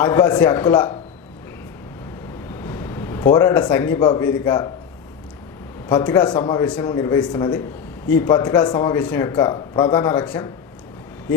ఆదివాసీ హక్కుల పోరాట సంఘీభావ వేదిక పత్రికా సమావేశం నిర్వహిస్తున్నది. ఈ పత్రికా సమావేశం యొక్క ప్రధాన లక్ష్యం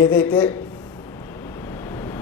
ఏదైతే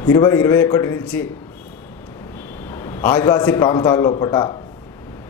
2021 నుంచి ఆదివాసీ ప్రాంతాల్లో పూట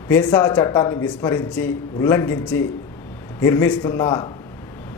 పేసా చట్టాన్ని విస్మరించి ఉల్లంఘించి నిర్మిస్తున్న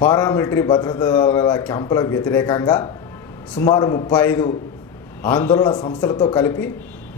పారామిలిటరీ భద్రతా దళాల క్యాంపులకు వ్యతిరేకంగా సుమారు 35 ఆందోళన సంస్థలతో కలిపి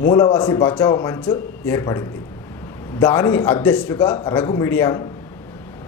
మూలవాసి బచావ్ మంచ్ ఏర్పడింది. దాని అధ్యక్షుడిగా రఘు మీడియం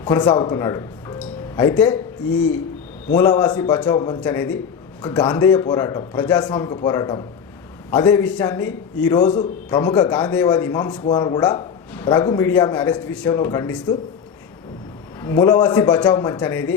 కొనసాగుతున్నాడు. అయితే ఈ మూలవాసి బచావ్ మంచ్ అనేది ఒక గాంధేయ పోరాటం, ప్రజాస్వామిక పోరాటం. అదే విషయాన్ని ఈరోజు ప్రముఖ గాంధేయవాది ఇమామ్ కుమార్ కూడా రఘు మీడియం అరెస్ట్ విషయంలో ఖండిస్తూ మూలవాసి బచావ్ మంచ్ అనేది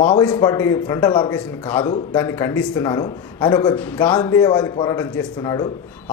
మావోయిస్ట్ పార్టీ ఫ్రంటల్ ఆర్గనైజేషన్ కాదు, దాన్ని ఖండిస్తున్నాను. ఆయన ఒక గాంధేయవాది పోరాటం చేస్తున్నాడు,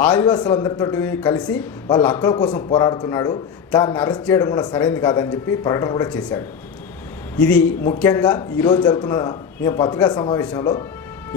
ఆదివాసులందరితో కలిసి వాళ్ళ హక్కుల కోసం పోరాడుతున్నాడు, దాన్ని అరెస్ట్ చేయడం కూడా సరైనది కాదని చెప్పి ప్రకటన కూడా చేశాడు. ఇది ముఖ్యంగా ఈరోజు జరుగుతున్న మేము పత్రికా సమావేశంలో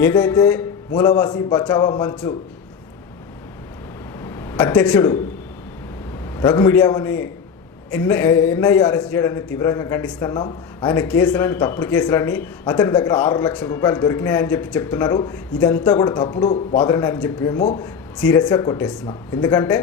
ఏదైతే మూలవాసి బచావ్ మంచ్ అధ్యక్షుడు రఘు మీడియాని ఎన్ఐఏ అరెస్ట్ చేయడాన్ని తీవ్రంగా ఖండిస్తున్నాం. ఆయన కేసులని తప్పుడు కేసులని, అతని దగ్గర 6 లక్షల రూపాయలు దొరికినాయని చెప్పి చెప్తున్నారు. ఇదంతా కూడా తప్పుడు వాదన అని చెప్పి మేము సీరియస్గా కొట్టేస్తున్నాం. ఎందుకంటే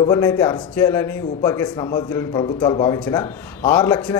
ఎవరినైతే అరెస్ట్ చేయాలని ఉపా కేసు నమోదు చేయాలని ప్రభుత్వాలు భావించినా 6 లక్షల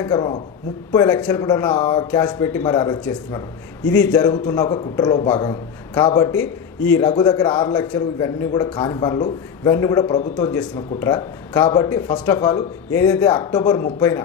30 లక్షలు కూడా క్యాష్ పెట్టి మరి అరెస్ట్ చేస్తున్నారు. ఇది జరుగుతున్న ఒక కుట్రలో భాగం. కాబట్టి ఈ రఘు దగ్గర 6 లక్షలు ఇవన్నీ కూడా కాని పనులు, ఇవన్నీ కూడా ప్రభుత్వం చేస్తున్న కుట్ర. కాబట్టి ఫస్ట్ ఆఫ్ ఆల్ ఏదైతే అక్టోబర్ 30న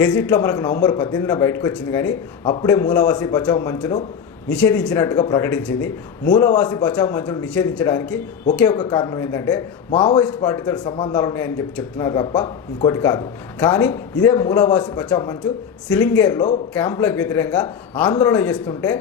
గెజిట్లో మనకు నవంబర్ 18న బయటకు వచ్చింది, కానీ అప్పుడే మూలవాసి బచావ్ మంచ్ను నిషేధించినట్టుగా ప్రకటించింది. మూలవాసి బచావ్ మంచ్ను నిషేధించడానికి ఒకే ఒక కారణం ఏంటంటే మావోయిస్ట్ పార్టీతో సంబంధాలు ఉన్నాయని చెప్పి చెప్తున్నారు తప్ప ఇంకోటి కాదు. కానీ ఇదే మూలవాసి బచావ్ మంచ్ సిలింగేర్లో క్యాంపులకు వ్యతిరేకంగా ఆందోళన చేస్తుంటే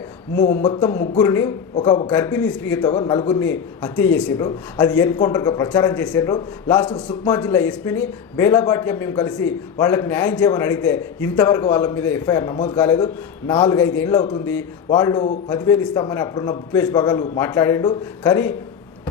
మొత్తం 3 ఒక గర్భిణీ స్త్రీతో 4 హత్య చేసిండ్రు. అది ఎన్కౌంటర్గా ప్రచారం చేసిండ్రు. లాస్ట్కు సుక్మా జిల్లా ఎస్పీని బేలాబాటియా మేము కలిసి వాళ్ళకి న్యాయం చేయమని అడిగితే ఇంతవరకు వాళ్ళ మీద ఎఫ్ఐఆర్ నమోదు కాలేదు. 4-5 ఏళ్ళు అవుతుంది. వాళ్ళు 10,000 ఇస్తామని అప్పుడున్న భూపేష్ బఘెల్ మాట్లాడిండు, కానీ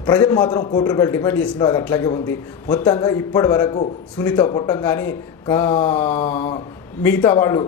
ప్రజలు మాత్రం ₹1,00,00,000 డిమాండ్ చేసిండ్రు. అది అట్లాగే ఉంది. మొత్తంగా ఇప్పటి వరకు సునీత పొట్టం కానీ మిగతా వాళ్ళు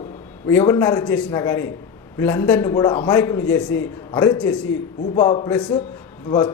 ఎవరిని అరెస్ట్ చేసినా కానీ వీళ్ళందరినీ కూడా అమాయకులు చేసి అరెస్ట్ చేసి ఉపా ప్లస్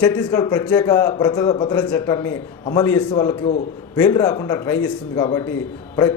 ఛత్తీస్గఢ్ ప్రత్యేక భద్రతా చట్టాన్ని అమలు చేస్తూ వాళ్ళకు బెయిల్ రాకుండా ట్రై చేస్తుంది. కాబట్టి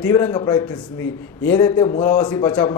తీవ్రంగా ప్రయత్నిస్తుంది. ఏదైతే మూలవాసి బచావ్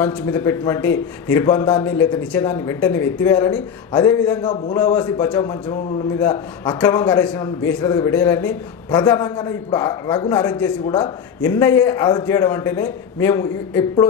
మంచ్ మీద పెట్టినటువంటి నిర్బంధాన్ని లేదా నిషేధాన్ని వెంటనే ఎత్తివేయాలని, అదేవిధంగా మూలవాసి బచావ్ మంచ్ మీద అక్రమంగా అరెస్ట్ బేషరతుగా విడేయాలని, ప్రధానంగానే ఇప్పుడు రఘును అరెస్ట్ చేసి కూడా ఎన్ఐఏ అరెస్ట్ చేయడం అంటేనే మేము ఎప్పుడో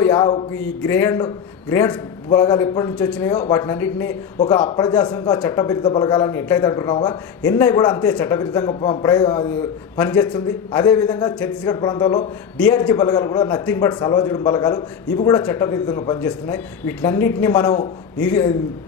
ఈ గ్రేహండ్స్ బలగాలు ఎప్పటి నుంచి వచ్చినాయో వాటిని అన్నింటినీ ఒక అప్రజాస్వామిక చట్టవిరుద్ధ బలగాలని ఎట్లయితే అంటున్నామో ఎన్ఐ కూడా అంతే చట్టవిరుద్ధంగా పనిచేస్తుంది. అదేవిధంగా ఛత్తీస్గఢ్ ప్రాంతంలో డిఆర్జీ బలగాలు కూడా నథింగ్ బట్ సల్వాజుడం బలగాలు, ఇవి కూడా చట్టవిరుద్ధంగా పనిచేస్తున్నాయి. వీటన్నిటిని మనం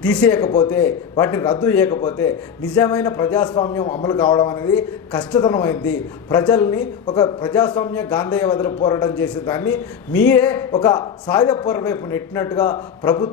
తీసేయకపోతే, వాటిని రద్దు చేయకపోతే నిజమైన ప్రజాస్వామ్యం అమలు కావడం అనేది కష్టతరమైంది. ప్రజల్ని ఒక ప్రజాస్వామ్య గాంధేయవాదుల పోరాటం చేసే దాన్ని మీరే ఒక సాయుధ పోరాట వైపు నెట్టినట్టుగా ప్రభుత్వం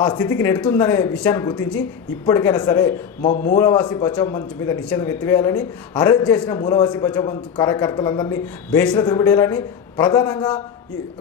ఆ స్థితికి నెడుతుందనే విషయాన్ని గుర్తించి ఇప్పటికైనా సరే మా మూలవాసి బచావ్ మంచ్ మీద నిషేధం ఎత్తివేయాలని, అరెస్ట్ చేసిన మూలవాసి బచావ్ మంచ్ కార్యకర్తలందరినీ బేషరతుగా విడేయాలని, ప్రధానంగా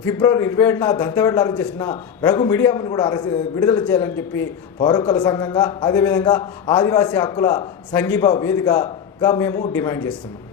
ఫిబ్రవరి 27న దంతవేడ్లో అరెస్ట్ చేసిన రఘు మీడియాని కూడా విడుదల చేయాలని చెప్పి పౌర హక్కుల సంఘంగా, అదేవిధంగా ఆదివాసీ హక్కుల సంఘీభావ వేదికగా మేము డిమాండ్ చేస్తున్నాం.